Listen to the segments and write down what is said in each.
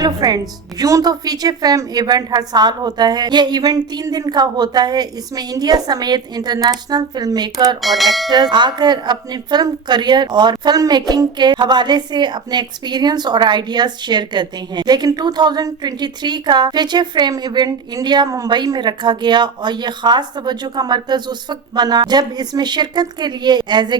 Hello friends, यूं तो feature film event हर साल होता है। ये इवेंट 3 दिन का होता है। इसमें इंडिया समेत इंटरनेशनल फिल्म मेकर और एक्टर्स आकर अपने फिल्म करियर और फिल्म मेकिंग के हवाले से अपने एक्सपीरियंस और आइडियाज शेयर करते हैं। लेकिन 2023 का feature film event India Mumbai में रखा गया और ये खास तवज्जो का मरकज उस वक्त बना जब इसमें शिरकत के लिए as a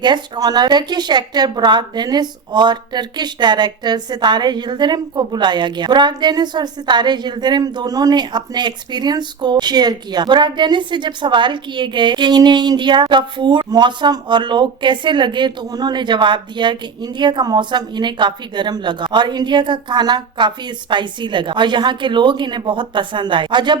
guest honour Turkish actor Burak Deniz और टर्किश डायरेक्टर सितारे यिल्दिरिम को बुलाया गया। बुराक डेनिस और सितारे यिल्दिरिम दोनों ने अपने एक्सपीरियंस को शेयर किया। बुराक डेनिस से जब सवाल किए गए कि इन्हें इंडिया का फूड, मौसम और लोग कैसे लगे, तो उन्होंने जवाब दिया कि इंडिया का मौसम इन्हें काफी गर्म लगा और इंडिया का खाना काफी स्पाइसी लगा और यहाँ के लोग इन्हें बहुत पसंद आए। और जब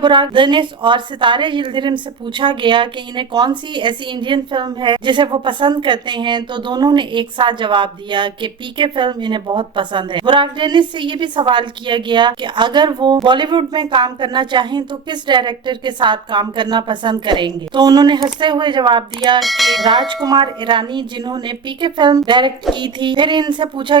बुराक डेनिस और सितारे यिल्दिरिम से पूछा गया कि इन्हें कौन सी ऐसी इंडियन फिल्म है जिसे वो पसंद करते हैं, तो दोनों ने एक साथ जवाब दिया कि पीके फिल्म इन्हें बहुत पसंद है। बुराक डेनिस से ये भी सवाल किया गया कि अगर वो बॉलीवुड में काम करना चाहें तो किस डायरेक्टर के साथ काम करना पसंद करेंगे, तो उन्होंने हंसते हुए जवाब दिया कि राजकुमार ईरानी, जिन्होंने पीके फिल्म डायरेक्ट की थी। फिर इनसे पूछा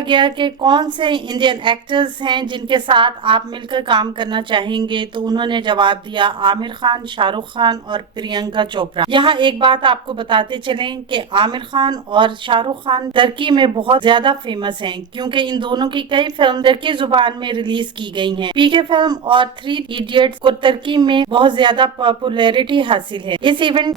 गया कि कौन से इंडियन एक्टर्स हैं जिनके साथ आप मिलकर काम करना चाहेंगे, तो उन्होंने जवाब दिया आमिर खान, शाहरुख खान और प्रियंका चोपड़ा। यहाँ एक बात आपको बताते चलें कि आमिर खान और शाहरुख खान टर्की में बहुत ज्यादा फेमस हैं, क्योंकि इन दोनों की कई फिल्म टर्की जुबान में रिलीज की गई हैं। पीके फिल्म और 3 इडियट्स को टर्की में बहुत ज्यादा पॉपुलैरिटी हासिल है। इस इवेंट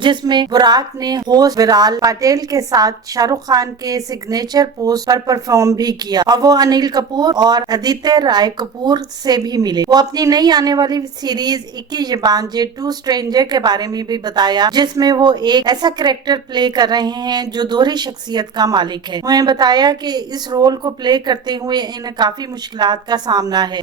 जिसमें बुराक ने होस्ट विराल पटेल के साथ शाहरुख खान के सिग्नेचर पोस्ट पर परफॉर्म भी किया और वो अनिल कपूर और आदित्य राय कपूर से भी मिले। वो अपनी नई आने वाली सीरीज 21 ज़बान टू स्ट्रेंजर के बारे में भी बताया, जिसमें वो एक ऐसा कैरेक्टर प्ले कर रहे हैं जो दोहरी शख्सियत का मालिक है। उन्होंने बताया कि इस रोल को प्ले करते हुए इन्हें काफी मुश्किलात का सामना है,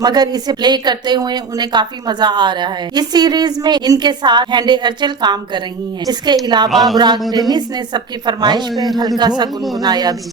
मगर इसे प्ले करते हुए उन्हें काफी मजा आ रहा है। इस सीरीज में इनके साथ हैंडे अर्चल काम कर रही हैं। इसके अलावा बुराक डेनिस ने सबकी फरमाइश पे हल्का सा गुनगुनाया भी।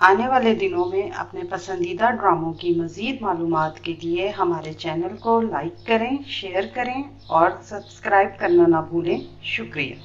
आने वाले दिनों में अपने पसंदीदा ड्रामों की मजीद मालूमात के लिए हमारे चैनल को लाइक करें, शेयर करें और सब्सक्राइब करना ना भूलें। शुक्रिया।